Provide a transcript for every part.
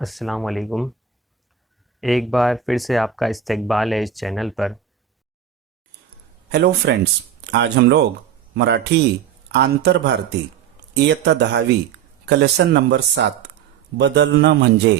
अस्सलाम वालेकुम। एक बार फिर से आपका इस्तकबाल है इस चैनल पर। हेलो फ्रेंड्स, आज हम लोग मराठी आंतर भारती इयत्ता 10वी का लेसन नंबर 7 बदलणं म्हणजे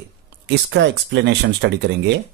इसका एक्सप्लेनेशन स्टडी करेंगे।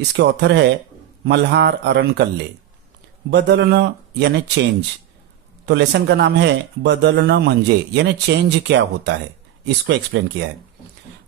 इसके ऑथर है मल्हार अरणकल्ले। बदलणं यानी चेंज, तो लेसन का नाम है बदलणं म्हणजे यानी चेंज क्या होता है, इसको एक्सप्लेन किया है।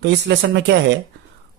तो इस लेसन में क्या है,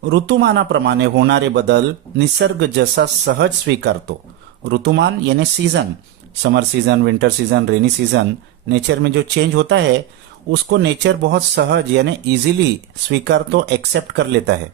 ऋतुमानाप्रमाणे होणारे बदल निसर्ग जसा सहज स्वीकारतो। ऋतुमान यानी season, summer season, winter season, rainy season, nature में जो चेंज होता है उसको नेचर बहुत सहज यानी इझिली स्वीकारतो, एक्सेप्ट कर लेता है।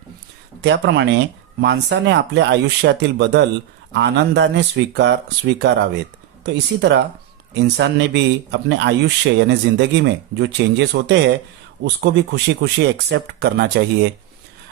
त्याप्रमाणे माणसाने आपल्या आयुष्यातील बदल आनंदाने स्वीकारावेत। तो इसी तरह इंसान ने भी अपने आयुष्य यानी जिंदगी में जो चेंजेस होते हैं उसको भी खुशी खुशी एक्सेप्ट करना चाहिए,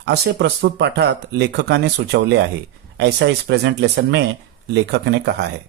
असे प्रस्तुत पाठात लेखकाने सुचवले आहे। ऐसा इस प्रेझेंट लेसन में लेखक ने कहा है।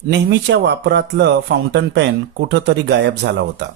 नेहमीच्या वापरातलं फाउंटन पेन कुठंतरी गायब झाला होता।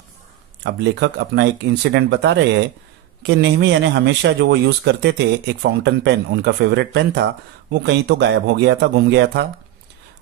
अब लेखक अपना एक इंसिडेंट बता रहे हैं कि नेहमी यानी हमेशा जो वो यूज करते थे एक फाउंटन पेन, उनका फेवरेट पेन था, वो कहीं तो गायब हो गया था, गुम गया था।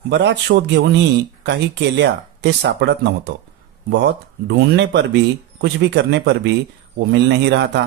बराच शोध घेऊनही काही केल्या ते सापडत नव्हतं। बहुत ढूंढने पर भी, कुछ भी करने पर भी वो मिल नहीं रहा था।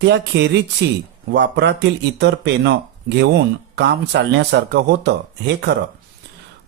त्याखेरीजची वापरातील इतर पेनं घेऊन काम चालण्यासारखं होतं हे खरं,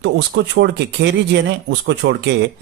तो उसको छोड़ के, खेरीज यानी उसको छोड़ के,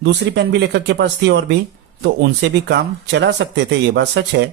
दूसरी पेन भी लेखक के पास थी और भी, तो उनसे भी काम चला सकते थे, ये बात सच है।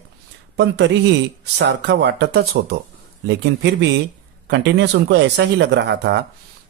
पण तरीही सारखा वाटतच होतो। लेकिन फिर भी कंटिन्यूस उनको ऐसा ही लग रहा था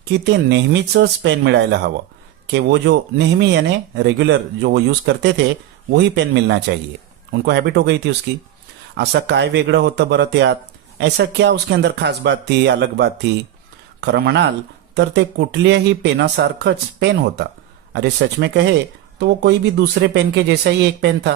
की ते नेहमीच पेन मिळायला हवं, कि वो जो नेहमी यानी रेगुलर जो वो यूज करते थे वही पेन मिलना चाहिए। उनको हैबिट हो गई थी उसकी। असं काय वेगळं होतं बरं त्यात, ऐसा क्या उसके अंदर खास बात थी, अलग बात थी? खरं म्हणाल तर ते कुठल्याही पेनासारखंच पेन होता। अरे सच में कहे तो वो कोई भी दूसरे पेन के जैसा ही एक पेन था,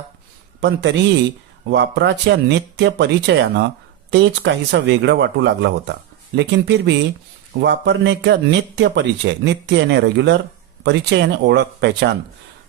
पण तरीही वापराच्या नित्य परिचयानं तेच काहीसा वेगळं वाटू लागला होता। लेकिन फिर भी वापरने का नित्य परिचय, नित्य यानी रेगुलर, परिचय यानी ओळख, पहचान,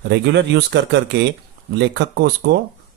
रेगुलर यूज कर करके लेखक को उसको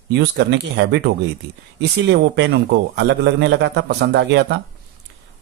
यूज करने की हैबिट हो गई थी। इसीलिए वो पेन उनको अलग लगने लगा था, पसंद आ गया था।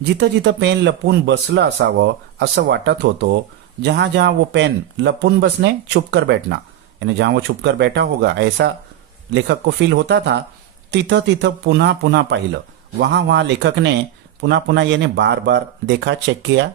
जिथं जिथं पेन लपून बसलं असावं असं वाटत होतं, जहां जहां वो पेन लपून बसने, छुप कर बैठना, यानी जहां वो छुप कर बैठा होगा ऐसा लेखक को फील होता था, तिथं तिथं पुन्हा पुन्हा पाहिलं। वहां वहां लेखक ने पुन्हा पुन्हा यानी बार बार देखा, चेक किया,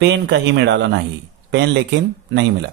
पेन कहीं मिळाला नाही, पेन लेकिन नहीं मिला।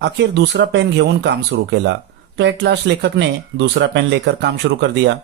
आखिर दूसरा पेन घेऊन काम शुरू केला, तो एट लास्ट लेखक ने दूसरा पेन लेकर काम शुरू कर दिया।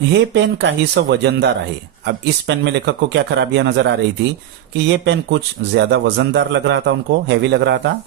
ये पेन काहीसं वजनदार आहे। अब इस पेन में लेखक को क्या खराबियां नजर आ रही थी कि ये पेन कुछ ज्यादा वजनदार लग रहा था, उनको हैवी लग रहा था।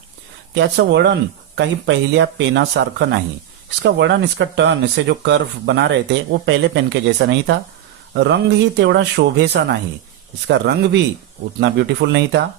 त्याचं वळण काही पहिल्या पेनासारखं नाही। इसका वळण, इसका टर्न, इससे जो कर्व बना रहे थे वो पहले पेन के जैसा नहीं था। रंग ही तेवढा शोभेसा नहीं, इसका रंग भी उतना ब्यूटीफुल नहीं था।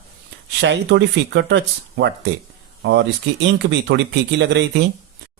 शाई थोड़ी फिकटच वाटते और इसकी इंक भी थोड़ी फीकी लग रही थी।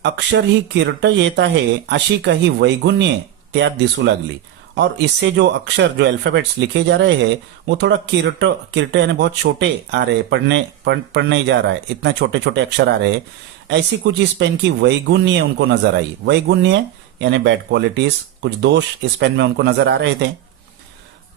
अक्षर ही किरट येत आहे अशी काही वैगुण्ये त्यात दिसू लागली, और इससे जो अक्षर, जो अल्फाबेट्स लिखे जा रहे हैं वो थोड़ा किरट, किरट यानी बहुत छोटे आ रहे, पढ़ नहीं जा रहा है, इतना छोटे छोटे अक्षर आ रहे हैं। ऐसी कुछ इस पेन की वैगुण्य उनको नजर आई। वैगुण्य यानी बैड क्वालिटीज, कुछ दोष इस पेन में उनको नजर आ रहे थे।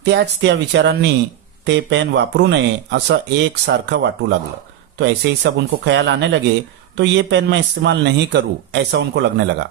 त्याच त्या विचारांनी ते पेन वापरू नये असं एक सारखं वाटू लागलं। तो ऐसे ही सब उनको ख्याल आने लगे, तो ये पेन मैं इस्तेमाल नहीं करूं ऐसा उनको लगने लगा।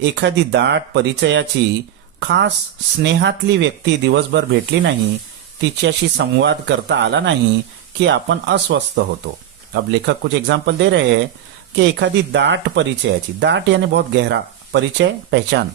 एखादी दाट परिचयाची खास स्नेहातली व्यक्ती दिवसभर भेटली नाही, तिच्याशी संवाद करता आला नहीं कि आपण अस्वस्थ होतो। अब लेखक कुछ एग्जाम्पल दे रहे हैं कि एखादी दाट परिचयाची, दाट यानी बहुत गहरा, परिचय पहचान,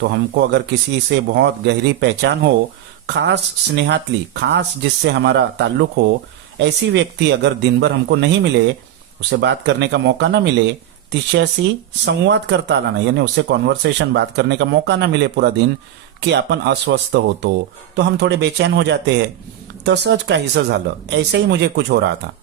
तो हमको अगर किसी से बहुत गहरी पहचान हो, खास स्नेहातली, खास जिससे हमारा ताल्लुक हो, ऐसी व्यक्ति अगर दिन भर हमको नहीं मिले, उसे बात करने का मौका न मिले, तिच्याशी संवाद करता आला नाही, यानी उससे कॉन्वर्सेशन, बात करने का मौका ना मिले पूरा दिन, कि आपण अस्वस्थ होतो, तो हम थोड़े बेचैन हो जाते हैं। तसंच काहीसं झालं, ऐसे ही मुझे कुछ हो रहा था।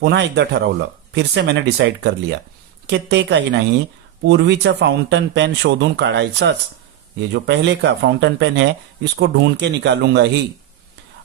पुन्हा एकदा ठरवलं, फिर से मैंने डिसाइड कर लिया कि ते काही नाही, पूर्वीचा फाउंटन पेन शोधून काढायचाच। ये जो पहले का फाउंटन पेन है इसको ढूंढ के निकालूंगा ही।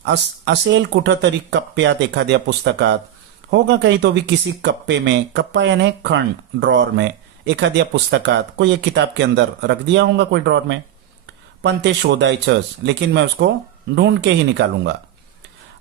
असेल कुठंतरी कप्प्यात, एखाद्या पुस्तकात, होगा कहीं तो भी किसी कप्पे में, कप्पा यानी खंड, ड्रॉर में, एखाद्या पुस्तकात कोई एक किताब के अंदर रख दिया होगा कोई ड्रॉर में, पण ते शोधायचंच, लेकिन मैं उसको ढूंढ के ही निकालूंगा.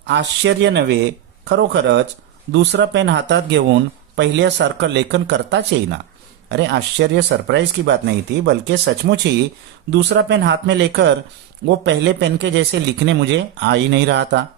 आश्चर्य नव्हे, खरोखरच दुसरा पेन हातात घेऊन पहिल्यासारखं लेखन करताच येईना. अरे आश्चर्य सरप्राइज की बात नहीं थी, बल्कि सचमुच ही दूसरा पेन हाथ में लेकर वो पहले पेन के जैसे लिखने मुझे आ ही नहीं रहा था.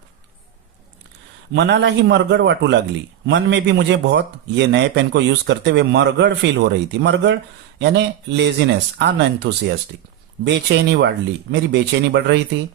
मनाला ही मरगड़ वाटू लागली. मन में भी मुझे बहुत ये नए पेन को यूज करते हुए मरगड़ फील हो रही थी. मरगड़ यानी लेजीनेस, अनएंथुसियास्टिक. बेचैनी वाढली, मेरी बेचैनी बढ़ रही थी.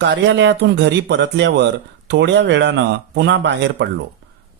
कार्यालयातून घरी परतल्यावर थोड्या वेळानं पुन्हा बाहेर पडलो.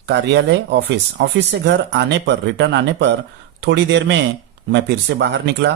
कार्यालय ऑफिस, ऑफिस से घर आने पर, रिटर्न आने पर थोड़ी देर में मैं फिर से बाहर निकला.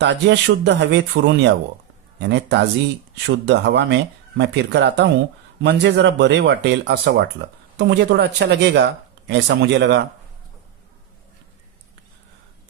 ताजी शुद्ध हवेत फिरून यावं, यानी ताजी शुद्ध हवा में मैं फिरकर आता हूं, म्हणजे जरा बरे वाटेल असं वाटलं. तो मुझे थोड़ा अच्छा लगेगा, ऐसा मुझे लगा.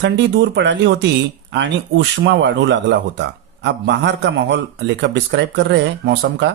थंडी दूर पड़ाली होती आणि उष्मा वाढू लागला होता. अब बाहर का माहौल लेखक डिस्क्राइब कर रहे हैं मौसम का,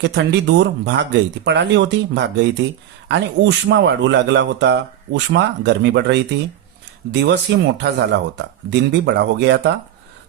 कि ठंडी दूर भाग गई थी, पड़ाली होती भाग गई थी, आणि उष्मा वाढू लागला होता. उष्मा गर्मी बढ़ रही थी. दिवस ही मोठा झाला होता, दिन भी बड़ा हो गया था.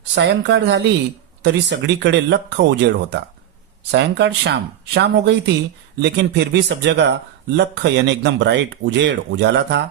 सायंकाळ झाली तरी सगळीकडे लख्ख उजेड होता. सायंकाळ शाम शाम हो गई थी, लेकिन फिर भी सब जगह लख्ख यानी एकदम ब्राइट उजेड उजाला था.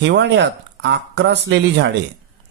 हिवाळ्यात आक्रासलेली झाडे,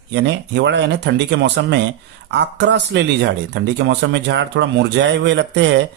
यानी हिवाड़ा यानी ठंडी के मौसम में आक्रासलेली झाड़े, ठंडी के मौसम में झाड़ थोड़ा मुरझाए हुए लगते हैं.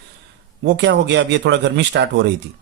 वो क्या हो गया, अब ये थोड़ा गर्मी स्टार्ट हो रही थी,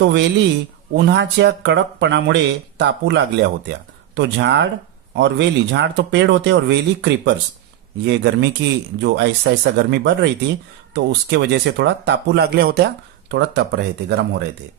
तो वेली उन्हाच्या कडकपणामुळे तापू लागल्या होत्या. तो झाड़ और वेली, झाड़ तो पेड़ होते और वेली क्रीपर्स, ये गर्मी की जो ऐसा ऐसा गर्मी बढ़ रही थी तो उसके वजह से थोड़ा तापू लागल्या होत्या, थोड़ा तप रहे थे, गर्म हो रहे थे.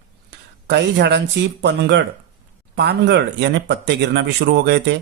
काही झाडांची पानगड यानी पत्ते गिरना भी शुरू हो गए थे.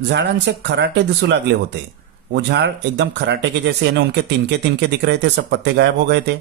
झाडांचे खराटे दिसू लागले होते. वो झाड़ एकदम खराटे के जैसे, यानी उनके तिनके तिनके दिख रहे थे, सब पत्ते गायब हो गए थे.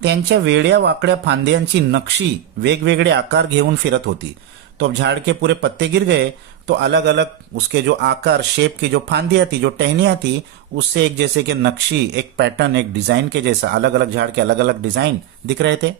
त्यांच्या वेड्या वाकड्या फांद्यांची नक्षी वेगवेगळे आकार घेऊन फिरत होती. तो अब झाड़ के पूरे पत्ते गिर गए तो अलग अलग उसके जो आकार, शेप की जो फांदियां थी, जो टहनियां थी, उससे एक जैसे कि नक्शी, एक पैटर्न, एक डिजाइन के जैसा अलग अलग झाड़ के अलग अलग डिजाइन दिख रहे थे.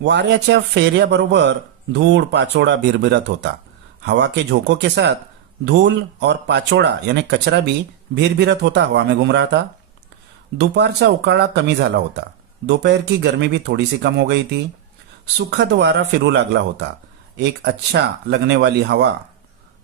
वाऱ्याच्या फेऱ्याबरोबर धूळ पाचोड़ा भिरभिरत होता. हवा के झोंकों के साथ धूल और पाचोड़ा यानी कचरा भी भिरभिरत होता, हवा में घूम रहा था. दोपहरचा उकाळा कमी झाला होता. दोपहर की गर्मी भी थोड़ी सी कम हो गई थी. सुखद वारा फिरू लागला होता. एक अच्छा लगने वाली हवा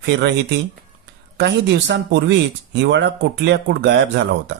फिर रही थी. काही दिवसांपूर्वीच हिवाळा कुठल्या कुठ गायब झाला होता.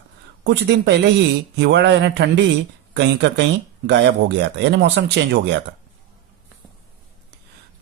कुछ दिन पहले ही हिवाळा यानी ठंडी कहीं का कहीं गायब हो गया था, यानी मौसम चेंज हो गया था.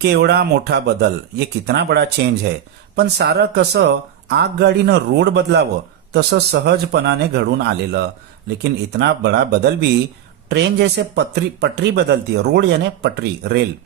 केवढा मोठा बदल, ये कितना बड़ा चेंज है. पण सारं कसं आगगाडीनं रोड बदलावं तसं सहजपणाने घडून आलेलं. लेकिन इतना बड़ा बदल भी ट्रेन जैसे पटरी बदलती है, रोड यानी पटरी, रेल,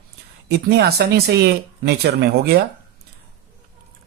इतनी आसानी से ये नेचर में हो गया.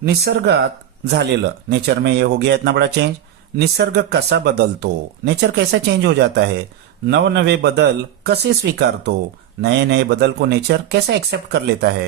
निसर्गात झालेलं, नेचर में ये हो गया इतना बड़ा चेंज. निसर्ग कसा बदलतो, नेचर कैसा चेंज हो जाता है, नवनवे बदल कसे स्वीकारतो, नए नए बदल को नेचर कैसा एक्सेप्ट कर लेता है.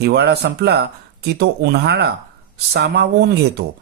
हिवाळा संपला की तो उन्हाळा सामावून घेतो.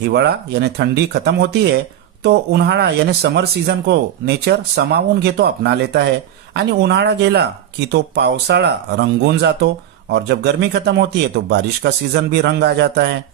हिवाळा यानी ठंडी खत्म होती है तो उन्हाळा यानी समर सीजन को नेचर समावून घेतो, अपना लेता है. आणि उन्हाळा गेला की तो पावसाळा रंगून जातो, और जब गर्मी खत्म होती है तो बारिश का सीजन भी रंग आ जाता है.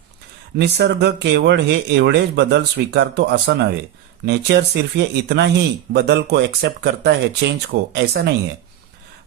निसर्ग केवळ हे एवढेच बदल स्वीकारतो असं नव्हे. नेचर सिर्फ ये इतना ही बदल को एक्सेप्ट करता है, चेंज को, ऐसा नहीं है.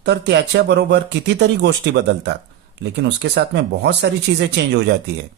तर त्याच्याबरोबर कितीतरी गोष्टी बदलतात, लेकिन उसके साथ में बहुत सारी चीजें चेंज हो जाती है.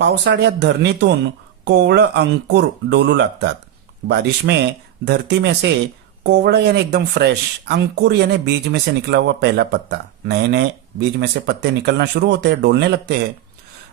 पावसाळ्यात धरणीतून कोवळं अंकुर डोलू लागतात. बारिश में धरती में से कोवड़ा यानी एकदम फ्रेश, अंकुर यानी बीज में से निकला हुआ पहला पत्ता, नए नए बीज में से पत्ते निकलना शुरू होते हैं, डोलने लगते हैं.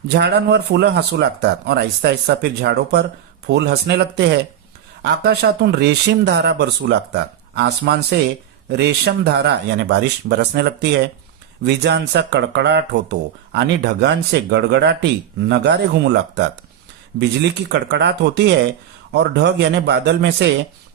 झाडांवर फुलं हसू लागतात और आहिस्ता आहिस्ता फिर झाड़ों पर फूल हंसने लगते हैं. आकाशातून रेशीम धारा बरसू लागतात. आसमान से रेशम धारा यानी बारिश बरसने लगती है. विजांचा कडकडाट होतो आणि ढगांचे गडगडाटी नगारे घूमू लागतात. बिजली की कड़कड़ाहट होती है और ढग यानी बादल में से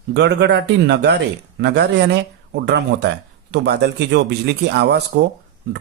गड़गड़ाटी नगारे, नगारे यानी वो ड्रम होता है, तो बादल की जो बिजली की आवाज को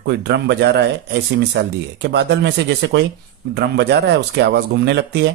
कोई ड्रम बजा रहा है, ऐसी मिसाल दी है कि बादल में से जैसे कोई ड्रम बजा रहा है, उसकी आवाज घूमने लगती है.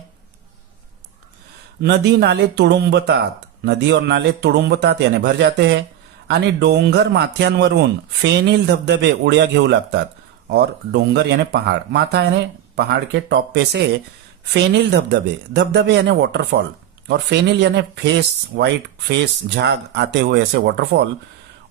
नदी नाले तुडुंबतात, नदी और नाले तुडुंबतात यानी भर जाते हैं. आणि डोंगर माथ्यांवरून फेनील धबधबे उड्या घेऊ लागतात. और डोंगर यानी पहाड़, माथा यानी पहाड़ के टॉप पे से फेनिल धबधबे, धबधबे यानी वाटरफॉल, और फेनिल यानी फेस, व्हाइट फेस, झाग आते हुए ऐसे वाटरफॉल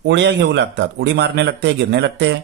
उड्या घेऊ लागतात, उडी मारने लगते हैं, गिरने लगते हैं.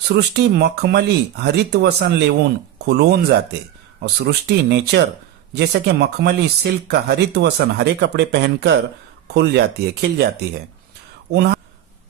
सृष्टी मखमली हरित वसन लेवून खुलवून जाते, और सृष्टि नेचर जैसे कि मखमली सिल्क का हरित वसन हरे कपड़े पहनकर खुल जाती है, खिल जाती है.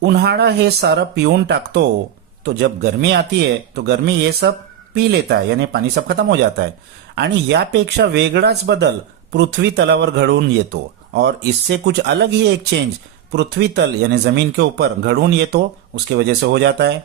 उन्हाळा हे सारं पिऊन टाकतो, तो जब गर्मी आती है तो गर्मी ये सब पी लेता है, यानी पानी सब खत्म हो जाता है. आणि यापेक्षा वेगळाच बदल पृथ्वी तलावर घडून येतो, और इससे कुछ अलग ही एक चेंज पृथ्वी तल यानी जमीन के ऊपर घडून येतो, उसकी वजह से हो जाता है.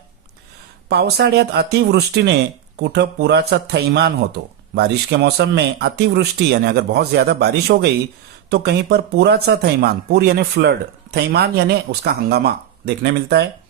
पावसाळ्यात अतिवृष्टीने कुठं पुराचा थैमान होतो. बारिश के मौसम में अतिवृष्टि यानी अगर बहुत ज्यादा बारिश हो गई तो कहीं पर पुराचा थैमान, पूर यानी फ्लड, थैमान यानी उसका हंगामा देखने मिलता है.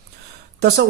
तसं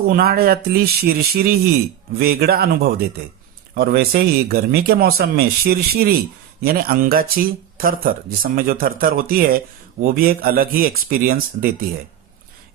उन्हाळ्यातली शिरशिरी ही वेगळा अनुभव देते, और वैसे ही गर्मी के मौसम में शिरशिरी यानी अंगाची थरथर, जिसमें जो थरथर होती है वो भी एक अलग ही एक्सपीरियंस देती है.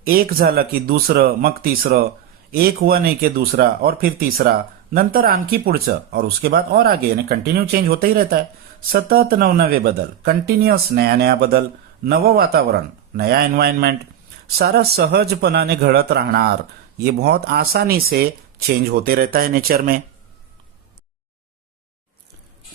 एक झालं की दुसरं, मग तिसरं, एक हुआ नहीं कि दूसरा, और फिर तीसरा, नंतर आणखी पुढचं, और उसके बाद और आगे, यानी कंटिन्यू चेंज होता ही रहता है. सतत नवनवे बदल, कंटिन्यूअस नया नया बदल, नवं वातावरण, नया एनवायरनमेंट, सारा सहजपणाने घडत राहणार. ये बहुत आसानी से चेंज होते रहता है नेचर में.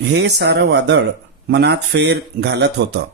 हे सारं वादळ मनात फेर घालत होतं.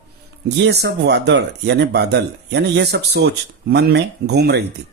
ये सब वादळ यानी बादल यानी ये सब सोच मन में घूम रही थी.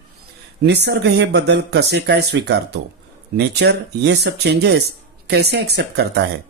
निसर्ग हे बदल कसे काय स्वीकारतो, नेचर ये सब चेंजेस कैसे एक्सेप्ट करता है,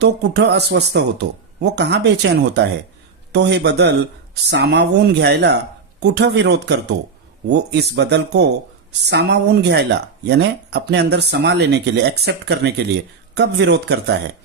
तो कुठं अस्वस्थ होतो, वो कहाँ बेचैन होता है, तो हे बदल सामावून घ्यायला कुठं विरोध करतो, वो इस बदल को सामावून घ्यायला यानी अपने अंदर समा लेने के लिए, एक्सेप्ट करने के लिए कब विरोध करता है.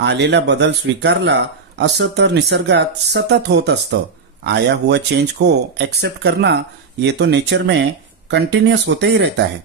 आलेला बदल स्वीकारला असं तर निसर्गात सतत होत असतं. आया हुआ चेंज को एक्सेप्ट करना ये तो नेचर में कंटिन्यूअस होते ही रहता है.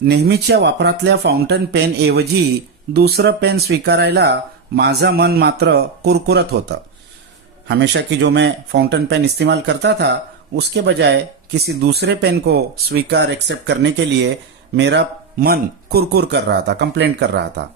नेहमीच्या वापरातल्या फाउंटन पेन ऐवजी दूसरं पेन स्वीकारायला माझं मन मात्र कुरकुरत होतं. हमेशा की जो मैं फाउंटन पेन इस्तेमाल करता था उसके बजाय किसी दूसरे पेन को स्वीकार एक्सेप्ट करने के लिए मेरा मन कुरकुर कर रहा था, कंप्लेंट कर रहा था.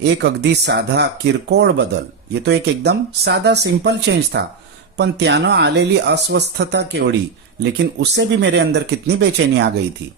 एक अगदी साधा किरकोळ बदल, ये तो एक एकदम साधा सिंपल चेंज था, पण त्यानं आलेली अस्वस्थता केवढी, लेकिन उससे भी मेरे अंदर कितनी बेचैनी आ गई थी.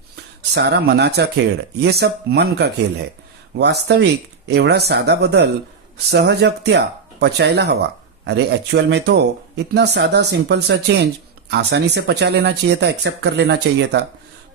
सारा मनाचा खेळ, ये सब मन का खेल है. वास्तविक एवढा साधा बदल सहजगत्या पचायला हवा. अरे एक्चुअल में तो इतना सादा सिंपल सा चेंज आसानी से पचा लेना चाहिए था, एक्सेप्ट कर लेना चाहिए था,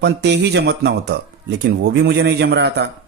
पण तेही जमत नव्हतं. लेकिन वो भी मुझे नहीं जम रहा था.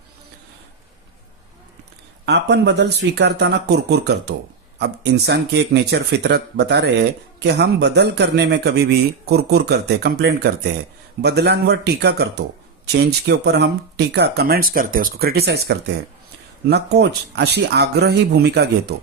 आपन बदल स्वीकारताना कुरकुर करतो. अब इंसान की एक नेचर, फितरत बता रहे हैं कि हम बदल करने में कभी भी कुरकुर करते, कंप्लेंट करते हैं, बदलांवर टीका करतो. चेंज के ऊपर हम टीका, कमेंट्स करते हैं, उसको क्रिटिसाइज करते हैं. नकोच अशी आग्रही भूमिका घेतो.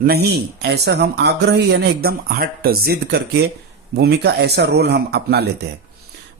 नहीं, ऐसा हम आग्रही यानी एकदम हट, जिद करके भूमिका, ऐसा रोल हम अपना लेते हैं.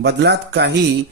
बदलात काही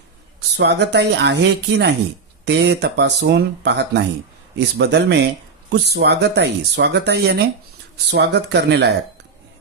स्वागताई आहे की नाही ते तपासून पाहत नाही. इस बदल में कुछ स्वागताई यानी स्वागत करने लायक,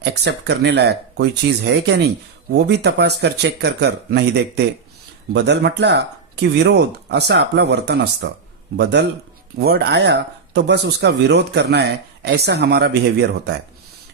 एक्सेप्ट करने लायक कोई चीज है क्या नहीं, वो भी तपास कर, चेक कर नहीं देखते. बदल म्हटला की विरोध असं आपला वर्तन असतं. बदल वर्ड आया तो बस उसका विरोध करना है, ऐसा हमारा बिहेवियर होता है.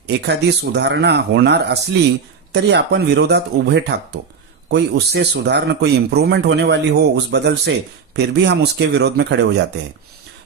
एखादी सुधारणा होणार असली तरी आपण विरोधात उभे ठाकतो. कोई उससे सुधारणा, कोई इंप्रूवमेंट होने वाली हो उस बदल से, फिर भी हम उसके विरोध में खड़े हो जाते हैं.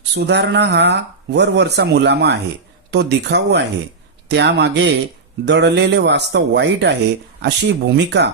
सुधारणा हा वरवरचा मुलामा आहे, तो दिखाऊ आहे, त्यामागे दडलेले वास्तव वाईट आहे, अशी भूमिका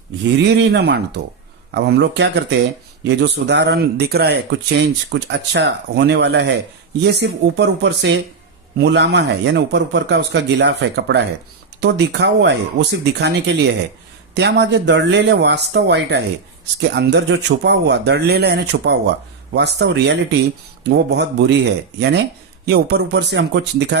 हिरिरीनं मांडतो. अब हम लोग क्या करते हैं, ये जो सुधारण दिख रहा है, कुछ चेंज, कुछ अच्छा होने वाला है, ये सिर्फ ऊपर ऊपर से मुलामा है, यानी ऊपर ऊपर का उसका गिलाफ है, कपड़ा है, तो दिखाऊ आहे, वो सिर्फ दिखाने के लिए है. त्यामागे दडलेले वास्तव वाईट आहे. इसके अंदर जो छुपा हुआ, दडलेला यानी छुपा हुआ वास्तव, रियलिटी वो बहुत बुरी है. यानी ये ऊपर ऊपर से हमको दिखा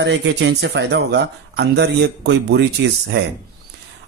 रहे कि चेंज से फायदा होगा, अंदर ये कोई बुरी चीज है.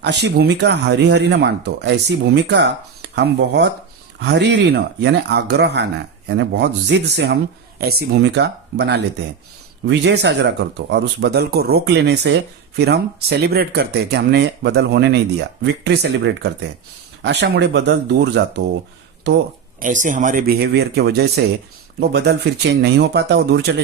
अशी भूमिका हरिहरीनं मांडतो. ऐसी भूमिका हम बहुत हरिहरीनं यानी आग्रहानं यानी बहुत जिद से हम ऐसी भूमिका बना लेते हैं. विजय साजरा करतो और उस बदल को रोक लेने से फिर हम सेलिब्रेट करते हैं कि हमने बदल होने नहीं दिया, विक्ट्री सेलिब्रेट करते हैं. अशामुळे बदल दूर जातो, तो ऐसे हमारे बिहेवियर के वजह से वो बदल फिर चेंज नहीं हो पाता, वो दूर चले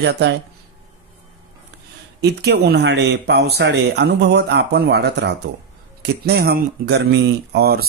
जाता है. इतके उन्हाळे पावसाळे अनुभवत आपण वाढत राहतो. कितने हम गर्मी और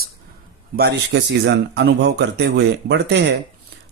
बारिश के सीजन अनुभव करते हुए बढ़ते हैं.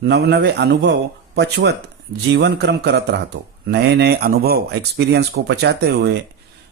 नवनवे अनुभव पचवत जीवन क्रम करत राहतो. नए नए अनुभव एक्सपिरियन्स को पचाते हुए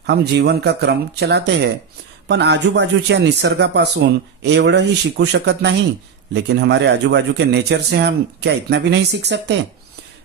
हम जीवन का क्रम चलाते हैं. पण आजूबाजूच्या निसर्गापासून एवढंही शिकू शकत नाही. लेकिन हमारे आजूबाजू के नेचर से हम क्या इतना भी नहीं सीख सकते?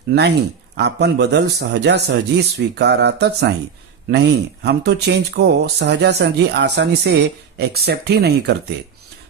नहीं, आपण बदल सहजासहजी स्वीकारतच नाही. नहीं, हम तो चेंज को सहजासहजी आसानी से एक्सेप्ट ही नहीं करते.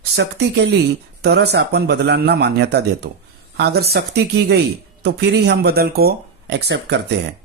सख्ती केली तरच आपण बदलांना मान्यता देतो. अगर सख्ती की गई तो फिर ही हम बदल को एक्सेप्ट करते हैं.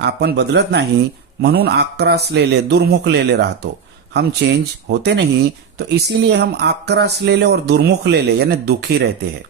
आपण बदलत नाही म्हणून आक्रासलेले दुर्मुखलेले राहतो. हम चेंज होते नहीं तो इसीलिए हम आक्रासलेले और दुर्मुखलेले यानी दुखी रहते हैं.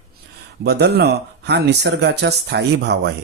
बदलणं हा निसर्गाचा स्थायी भाव आहे.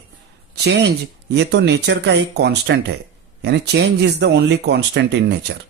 चेंज ये तो नेचर का एक कांस्टेंट है, यानी change is the only constant in nature.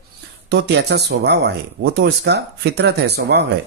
तो त्याचा स्वभाव आहे, वो तो इसका फितरत है, स्वभाव है.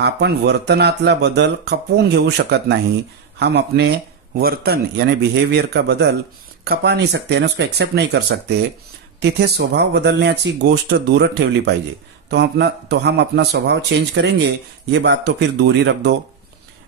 आपण वर्तनातला बदल खपवून घेऊ शकत नाही. हम अपने वर्तन यानी बिहेवियर का बदल खपा नहीं सकते, यानी उसको एक्सेप्ट नहीं कर सकते. तिथे स्वभाव बदलण्याची गोष्ट दूरच ठेवली पाहिजे. तो हम अपना स्वभाव चेंज करेंगे ये बात तो फिर दूर ही रख दो.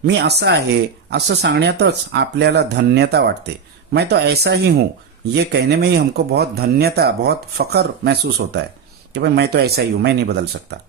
मी असा आहे असं सांगण्यातच आपल्याला धन्यता वाटते. मैं तो ऐसा ही हूं ये कहने में ही हमको बहुत धन्यता, बहुत फखर महसूस होता है कि भाई मैं तो ऐसा ही हूं, मैं नहीं बदल सकता.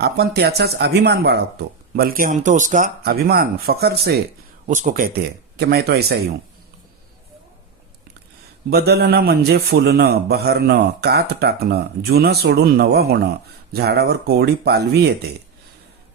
अपन त्याचाच अभिमान बाळगतो, बल्कि हम तो उसका अभिमान फखर से उसको कहते हैं कि मैं तो ऐसा ही हूं. बदलणं म्हणजे फुलणं, बहरणं, कात टाकणं, जुनं सोडून नवं होणं. झाडावर कोवडी पालवी येते.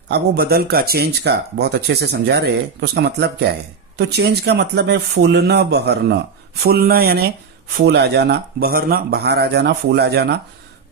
अब वो बदल का, चेंज का बहुत अच्छे से समझा रहे हैं कि उसका मतलब क्या है. तो चेंज का मतलब है फूलना बहरना. फूलना यानी फूल आ जाना, बहरना बाहर आ जाना, फूल आ जाना.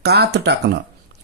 कात टाकना,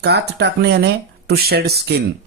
कात टाकने यानी टू शेड स्किन.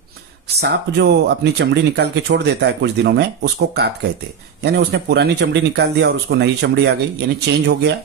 सांप जो अपनी चमड़ी निकाल के छोड़ देता है कुछ दिनों में, उसको कात कहते. यानी उसने पुरानी चमड़ी निकाल दिया और उसको नई चमड़ी आ गई, यानी चेंज हो गया.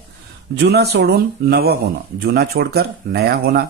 जुना सोडून नवं होणं, जुना छोड़कर नया होना.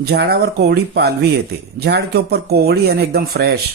झाडावर कोवड़ी पालवी येते. झाड़ के ऊपर कोवड़ी यानी एकदम फ्रेश,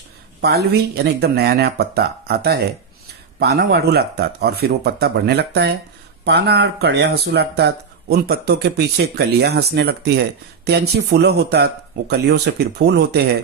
पालवी यानी एकदम नया नया पत्ता आता है. पानं वाढू लागतात और फिर वो पत्ता बढ़ने लगता है. पाना आड कळ्या हसू लागतात. उन पत्तों के पीछे कलियां हंसने लगती है. त्यांची फुलं होतात, वो कलियों से फिर फूल होते हैं.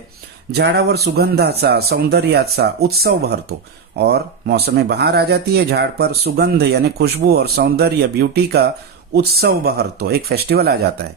झाडावर सुगंधाचा, सौंदर्याचा उत्सव भरतो और मौसम बहार आ जाती है. झाड़ पर सुगंध यानी खुशबू और सौंदर्य, ब्यूटी का उत्सव बहरतो, एक फेस्टिवल आ जाता है.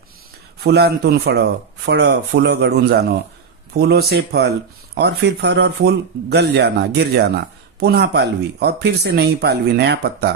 फुलांतून फळं, फळं फुलं गळून जाणं, फूलों से फल और फिर फल और फूल गल जाना, गिर जाना. पुन्हा पालवी और फिर से नई पालवी, नया पत्ता,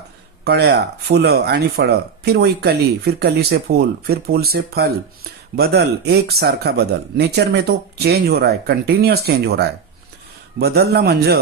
कळ्या, फुलं आणि फळं, फिर वही कली, फिर कली से फूल, फिर फूल से फल. बदल, एक सारखा बदल. नेचर में तो चेंज हो रहा है, कंटिन्यूअस चेंज हो रहा है. बदलना म्हणजे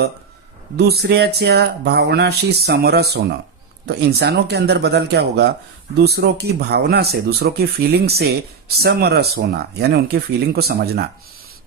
दुसऱ्याच्या भावनाशी समरस होणं. तो इंसानों के अंदर बदल क्या होगा? दूसरों की भावना से, दूसरों की फीलिंग से समरस होना, यानी उनकी फीलिंग को समझना.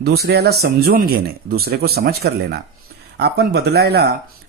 दुसऱ्याला समजून घेणे, दूसरे को समझ कर लेना. आपण बदलायला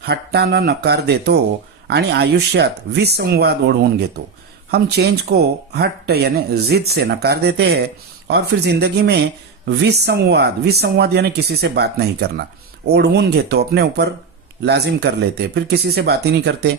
हट्टानं नकार देतो आणि आयुष्यात विसंवाद ओढवून घेतो. हम चेंज को हट यानी जिद से नकार देते हैं और फिर जिंदगी में विसंवाद यानी किसी से बात नहीं करना ओढ़वून घेतो, अपने ऊपर लाजिम कर लेते, फिर किसी से बात ही नहीं करते.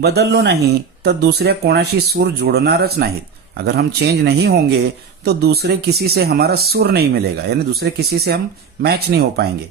बदललो नहीं तो दूसरे कोणाशी सूर जोड़नारच नाहीत. अगर हम चेंज नहीं होंगे तो दूसरे किसी से हमारा सूर नहीं मिलेगा, यानी दूसरे किसी से हम मैच नहीं हो पाएंगे.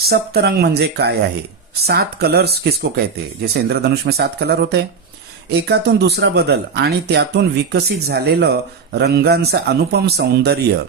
सप्तरंग म्हणजे काय आहे? 7 कलर्स किसको कहते हैं? जैसे इंद्रधनुष में 7 कलर होते हैं. एकातून दुसरा बदल आणि त्यातून विकसित झालेलं रंगांचा अनुपम सौंदर्य.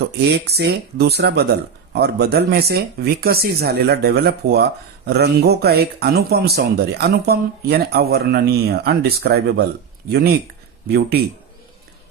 तो एक से दूसरा बदल और बदल में से विकसित झालेला, डेवलप हुआ रंगों का एक अनुपम सौंदर्य. अनुपम यानी अवर्णनीय, अनडिस्क्राइबेबल, यूनिक ब्यूटी.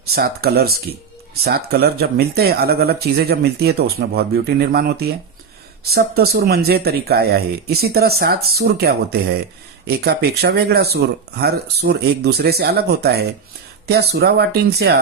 7 कलर्स की, 7 कलर जब मिलते हैं, अलग अलग चीजें जब मिलती है तो उसमें बहुत ब्यूटी निर्माण होती है. सप्तसूर म्हणजे तरी काय आहे? इसी तरह 7 सूर क्या होते हैं? एकापेक्षा वेगळा सूर. हर सूर एक दूसरे से अलग होता है. त्या सुरावाटींच्या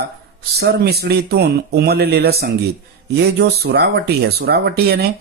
सरमिसळीतून उमललेलं संगीत. ये जो सुरावटी है, सुरावटी यानी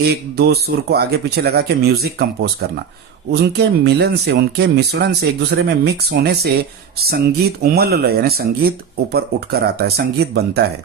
1-2 सुर को आगे पीछे लगा के म्यूजिक कंपोज करना. उनके मिलन से, उनके मिश्रण से, एक दूसरे में मिक्स होने से संगीत उमललं, यानी संगीत ऊपर उठकर आता है, संगीत बनता है.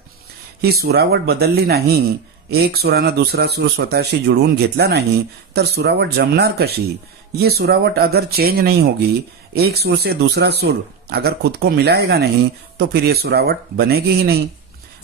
ही सुरावट बदलली नाही एक सुरानं दुसरा सूर स्वतःशी जुळवून घेतला नाही तर सुरावट जमणार कशी? ये सुरावट अगर चेंज नहीं होगी, एक सुर से दूसरा सुर अगर खुद को मिलाएगा नहीं तो फिर ये सुरावट बनेगी ही नहीं.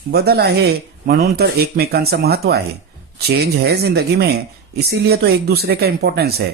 बदल आहे म्हणून तर एकमेकांचं महत्व आहे. चेंज है जिंदगी में, इसीलिए तो एक दूसरे का इम्पोर्टेंस है.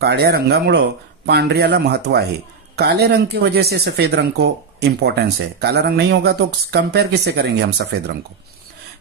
काळ्या रंगामुळं पांढऱ्याला महत्व आहे. काले रंग की वजह से सफेद रंग को इम्पोर्टेंस है. काला रंग नहीं होगा तो कंपेयर किससे करेंगे हम सफेद रंग को?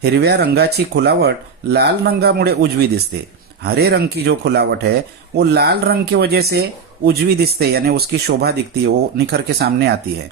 हिरव्या रंगाची खुलावट लाल रंगामुळे उजवी दिसते. हरे रंग की जो खुलावट है वो लाल रंग की वजह से उजवी दिसते, यानी उसकी शोभा दिखती है, वो निखर के सामने आती है.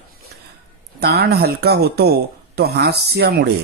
ताण हलका होतो तो हास्यामुळे,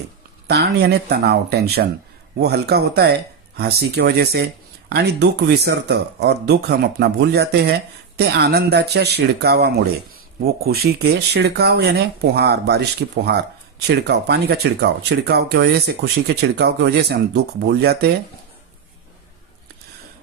ताण यानी तनाव, टेंशन, वो हल्का होता है हंसी की वजह से. आणि दुःख विसरतं, और दुःख हम अपना भूल जाते हैं ते आनंदाच्या शिडकावामुळे. वो खुशी के छिड़काव यानी फुहार, बारिश की फुहार, छिड़काव, पानी का छिड़काव, छिड़काव की वजह से, खुशी के छिड़काव की वजह से हम दुःख भूल जाते हैं.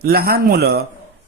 लहान मुलं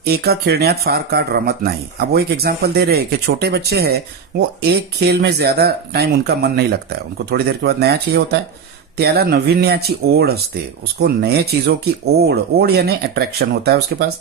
एका खेळण्यात फार काळ रमत नाही. अब वो एक एग्जांपल दे रहे हैं कि छोटे बच्चे हैं, वो एक खेल में ज्यादा टाइम उनका मन नहीं लगता है, उनको थोड़ी देर के बाद नया चाहिए होता है. त्याला नवीन्याची ओढ असते, उसको नए चीजों की ओढ, ओढ यानी अट्रॅक्शन होता है उसके पास.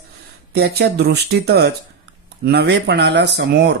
त्याच्या दृष्टीतच नवेपणाला समोर,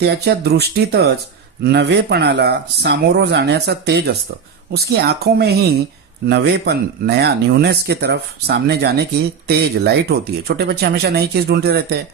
त्याच्या दृष्टीतच नवेपणाला सामोरं जाण्याचा तेज असतं. उसकी आंखों में ही नवेपन, नया, न्यूनेस की तरफ सामने जाने की तेज, लाइट होती है. छोटे बच्चे हमेशा नई चीज ढूंढते रहते हैं.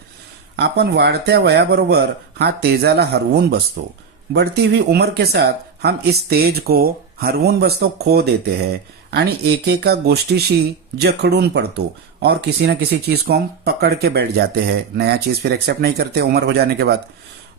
आपण वाढत्या वयाबरोबर हा तेजाला हरवून बसतो. बढ़ती हुई उम्र के साथ हम इस तेज को हरवून बसतो, खो देते हैं, आणि एकेका गोष्टीशी जखडून पड़तो और किसी न किसी चीज को हम पकड़ के बैठ जाते हैं. नया चीज फिर एक्सेप्ट नहीं करते उम्र हो जाने के बाद.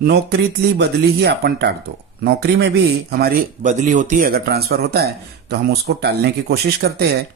नौकरीतली बदली ही आपण टाळतो. नौकरी में भी हमारी बदली होती है, अगर ट्रांसफर होता है तो हम उसको टालने की कोशिश करते हैं.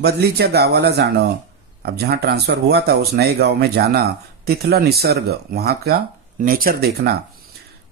बदलीच्या गावाला जाणं, अब जहां ट्रांसफर हुआ था उस नए गांव में जाना, तिथला निसर्ग, वहां का नेचर देखना,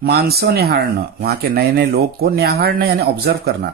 माणसं निहाळणं, वहां के नए नए लोग को निहाळणं यानी ऑब्जर्व करना,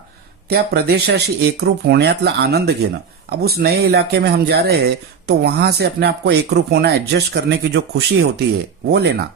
त्या प्रदेशाशी एकरूप होण्यातला आनंद घेणं. अब उस नए इलाके में हम जा रहे हैं तो वहां से अपने आप को एकरूप होना, एडजस्ट करने की जो खुशी होती है वो लेना.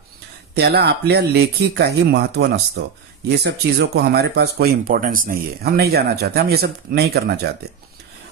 त्याला आपल्या लेखी काही महत्व नसतं. ये सब चीजों को हमारे पास कोई इंपॉर्टेंस नहीं है, हम नहीं जाना चाहते, हम ये सब नहीं करना चाहते.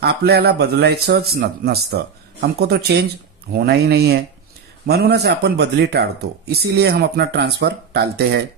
आपल्याला बदलायचंच नसतं, हमको तो चेंज होना ही नहीं है. म्हणूनच आपण बदली टाळतो, इसीलिए हम अपना ट्रांसफर टालते हैं.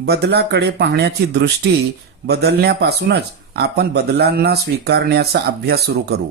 बदलाकडे पाहण्याची दृष्टी बदलण्यापासूनच आपण बदलांना स्वीकारण्याचा अभ्यास सुरू करू.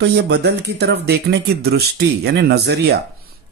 तो ये बदल की तरफ देखने की दृष्टी यानी नजरिया,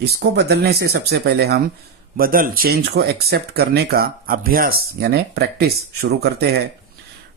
इसको बदलने से सबसे पहले हम बदल, चेंज को एक्सेप्ट करने का अभ्यास यानी प्रैक्टिस शुरू करते हैं.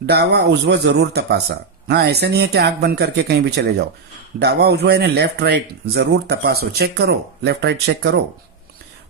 डावा उजवा जरूर तपासा. हाँ, ऐसे नहीं है कि आंख बंद करके कहीं भी चले जाओ. डावा उजवा यानी लेफ्ट राइट जरूर तपासो, चेक करो, लेफ्ट राइट चेक करो.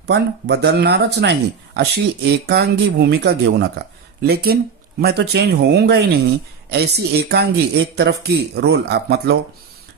पण बदलणारच नाही अशी एकांगी भूमिका घेऊ नका. लेकिन मैं तो चेंज होऊंगा ही नहीं, ऐसी एकांगी, एक तरफ की रोल आप मत लो.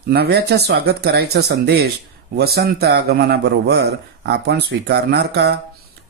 नव्याचा स्वागत करायचा संदेश वसंत आगमनाबरोबर आपण स्वीकारणार का?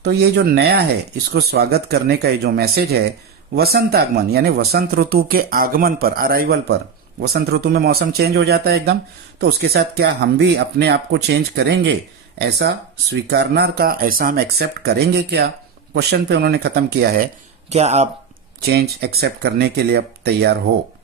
तो ये जो नया है इसको स्वागत करने का ये जो मैसेज है, वसंत आगमन यानी वसंत ऋतु के आगमन पर, अराइवल पर. वसंत ऋतु में मौसम चेंज हो जाता है एकदम, तो उसके साथ क्या हम भी अपने आप को चेंज करेंगे? ऐसा स्वीकारणार का, ऐसा हम एक्सेप्ट करेंगे क्या? क्वेश्चन पे उन्होंने खत्म किया है, क्या आप चेंज एक्सेप्ट करने के लिए अब तैयार हो?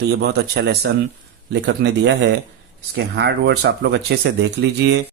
तो ये बहुत अच्छा लेसन लेखक ने दिया है. इसके हार्ड वर्ड्स आप लोग अच्छे से देख लीजिए.